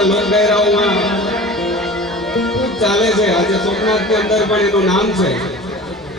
અમારા લોક ડાયરાઓમાં ખૂબ ચાલે છે. આજે સોમનાથની અંદર પણ એનું નામ છે.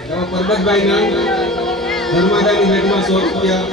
એવા પરબતભાઈના ધર્માદાની ભેટમાં 100 રૂપિયા.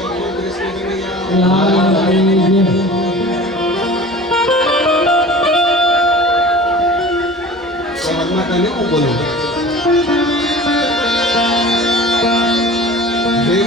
ધર્માદાને હું બોલું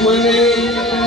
મને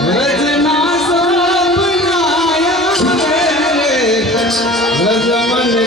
રજના સપનાયા રે રજ મને